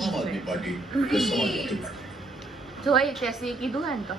આમ આદમી પાર્ટી સમાજવાદી પાર્ટી જોઈ તે સી કીધું હે ને તો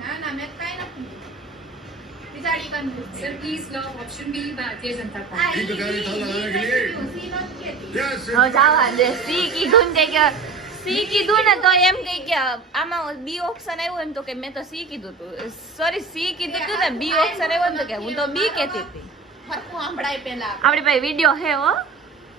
ના ના મેં કઈ નથી बिचारी का सर प्लीज लो option B Bharatiya Janata party ठीक है थाला आने के लिए यस હવે જાવા દે સી કીધું ને કે સી કીધું ને તો એમ કહી કે આમાં બી ઓપ્શન આવ્યું એમ તો કે મેં તો સી કીધું તું સોરી સી કીધું તું ને બી ઓપ્શન આવ્યો ને તો કે હું તો બી કહેતી હતી હરકું સાંભળાય પેલા આપણી પાસે વિડિયો હે હો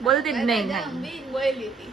બોલતી જ નહીં કાંઈ બી બોલી હતી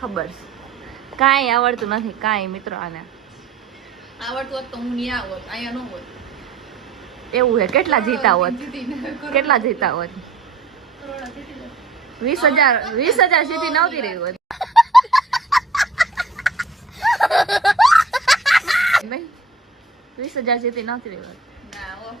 ખબર છે કાંઈ આવડતું નથી કાંઈ મિત્રો આને આવડતું હોત તો હું નહીં આવત અહીંયા ન હોત એવું હે કેટલા જીતા હોત કેટલા જીતા હોત 20,000 જીતી નહોતી રહી હોત 20,000 જીતી નહોતી રહી હોત ના હો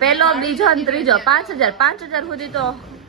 પહેલો બીજો ને ત્રીજો 5,000 સુધી તો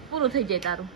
પૂરું થઈ જાય તારું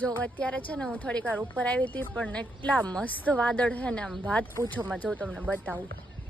જો અત્યારે છે ને હું થોડીક વાર ઉપર આવી હતી પણ એટલા મસ્ત વાદળ છે ને આમ વાત પૂછોમાં જો તમને બતાવું